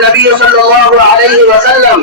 النبي صلى الله عليه وسلم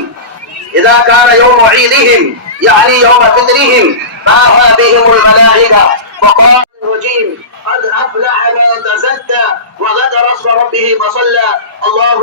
إذا كان يوم عيدهم يعني يوم فطرهم باها بهم الملائكة وقال الرجيم قد أفلح من تزكى وذكر اسم ربه فصلى الله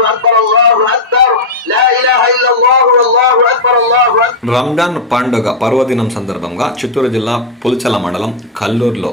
أكبر لا إله إلا الله والله أكبر الله أكبر. రంజాన్ పండుగ పర్వదినం సందర్భంగా చిత్తూరు జిల్లా పులిచెల మండలం కల్లూరులో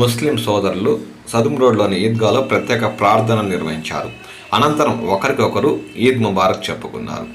ముస్లిం సోదరులు సదుం రోడ్లోని ఈద్గాలో ప్రత్యేక ప్రార్థన నిర్వహించారు. అనంతరం ఒకరికొకరు ఈద్ ముబారక్ చెప్పుకున్నారు.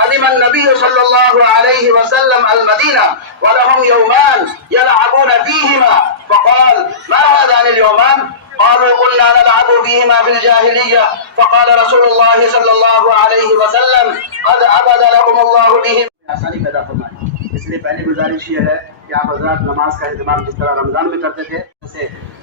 قدم النبي صلى الله عليه وسلم المدينة ولهم يومان يلعبون فيهما فقال ما هذان اليومان؟ قالوا كنا نلعب فيهما في الجاهلية فقال رسول الله صلى الله عليه وسلم قد أبد لكم الله بهم. آسانی پیدا فرمائے. اس لیے پہلی گزارش یہ ہے کہ آپ حضرات نماز کا اہتمام جس طرح رمضان میں کرتے تھے جیسے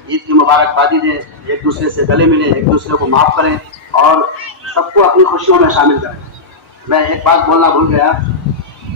عید کی مبارکبادی دیں، ایک دوسرے سے گلے ملیں، ایک دوسرے کو معاف کریں اور سب کو اپنی خوشیوں میں شامل کریں. میں ایک بات بولنا بھول گیا،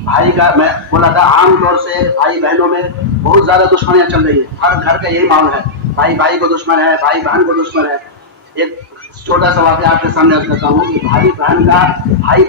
بھائی کا میں بولا تھا عام طور سے بھائی بہنوں میں بہت زیادہ دشمنیاں چل رہی ہیں. ہر گھر کا یہی ماحول ہے، بھائی بھائی کو دشمن ہے، بھائی بہن کو دشمن ہے. ایک چھوٹا سا واقعہ آپ کے سامنے رکھ دیتا ہوں کہ بھائی بہن کا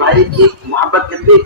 بھائی کی محبت کتنی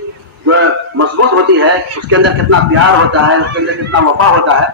جو مضبوط ہوتی ہے، اس کے اندر کتنا پیار ہوتا ہے، اس کے اندر کتنا وفا ہوتا ہے.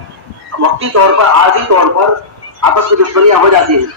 وقتی طور پر عارضی طور پر آپس میں دشمنیاں ہو جاتی ہیں،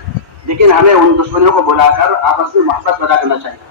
لیکن ہمیں ان دشمنیوں کو بلا کر آپس میں محبت پیدا کرنا چاہیے.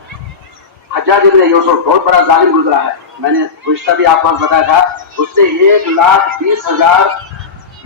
حجاج ابن یوسف بہت بڑا ظالم گزرا ہے، میں نے گزشتہ بھی آپ کو بتایا تھا. اس نے 1,20,000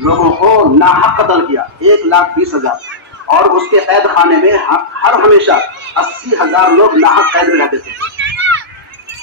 لوگوں کو ناحق قتل کیا، 1,20,000. اور اس کے قید خانے میں ہر ہمیشہ 80,000 لوگ ناحق قید میں رہتے تھے.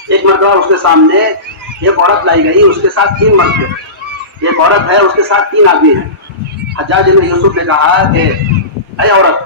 ایک مرتبہ اس کے سامنے ایک عورت لائی گئی، اس کے ساتھ 3 مرد تھے. ایک عورت ہے، اس کے ساتھ 3 آدمی ہیں. حجاج ابن یوسف نے کہا کہ اے عورت،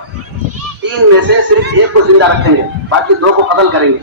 3 میں سے صرف ایک کو زندہ رکھیں گے، باقی 2 کو قتل کریں گے.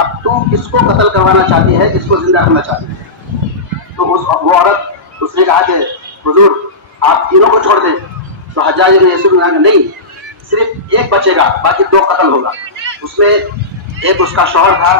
اب تو کس کو قتل کروانا چاہتی ہے، کس کو زندہ رکھنا چاہتی ہے؟ تو وہ عورت اس نے کہا کہ حضور آپ تینوں کو چھوڑ دیں. تو حجاج ابن یوسف نے کہا کہ نہیں، صرف ایک بچے گا، باقی 2 قتل ہوگا. اس میں ایک اس کا شوہر تھا،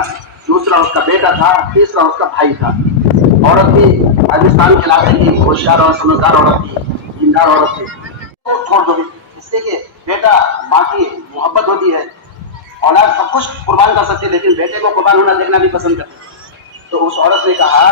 دوسرا اس کا بیٹا تھا، تیسرا اس کا بھائی تھا. عورت بھی پاکستان کے علاقے کی ہوشیار اور سمجھدار عورت تھی، دیندار عورت تھی. وہ چھوڑ دو اس سے کہ بیٹا ماں کی محبت ہوتی ہے، اولاد سب کچھ قربان کر سکتے لیکن بیٹے کو قربان ہونا دیکھنا بھی پسند کرتے. تو اس عورت نے کہا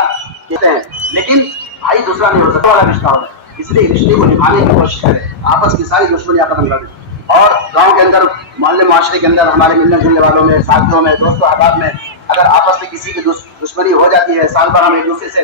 کہتے ہیں لیکن بھائی دوسرا نہیں ہو سکتا، والا رشتہ ہوتا ہے. اس لیے رشتے کو نبھانے کی کوشش کریں، آپس کی ساری دشمنیاں ختم کر دیں. اور گاؤں کے اندر، محلے معاشرے کے اندر، ہمارے ملنے جلنے والوں میں، ساتھیوں میں، دوستوں احباب میں اگر آپس میں کسی کی دشمنی ہو جاتی ہے، سال بھر ہم ایک دوسرے سے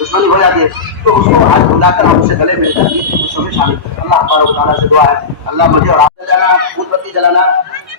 دشمنی ہو جاتی ہے، تو اس کو ہاتھ بلا کر ہم اسے گلے مل کر خوشیوں میں شامل کریں. اللہ تبارک و تعالیٰ سے دعا ہے اللہ مجھے اور آپ جلانا، خود بتی جلانا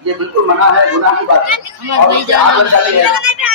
یہ بالکل منع ہے، گناہ کی بات ہے. اور اس سے آگ لگ جاتی ہے،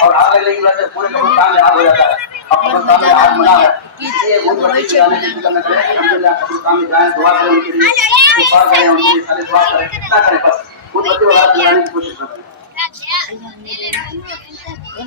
اور آگ لگنے کی وجہ سے پورے قبرستان میں آگ ہو جاتا ہے. اب قبرستان میں آگ منع ہے، اس لیے خود بتی جلانے کی فکر نہ کریں. الحمدللہ قبرستان میں جائیں، دعا کریں ان کے لیے، استغفار کریں ان کے لیے، سارے دعا کریں، کتنا کریں بس خود بتی وغیرہ جلانے کی کوشش کریں.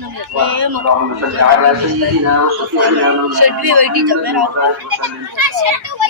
اللهم صل على سيدنا وشفيعنا محمد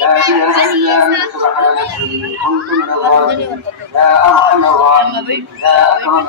لا اله الا انت سبحانك اني كنت من الظالمين يا ارحم الراحمين يا اكرم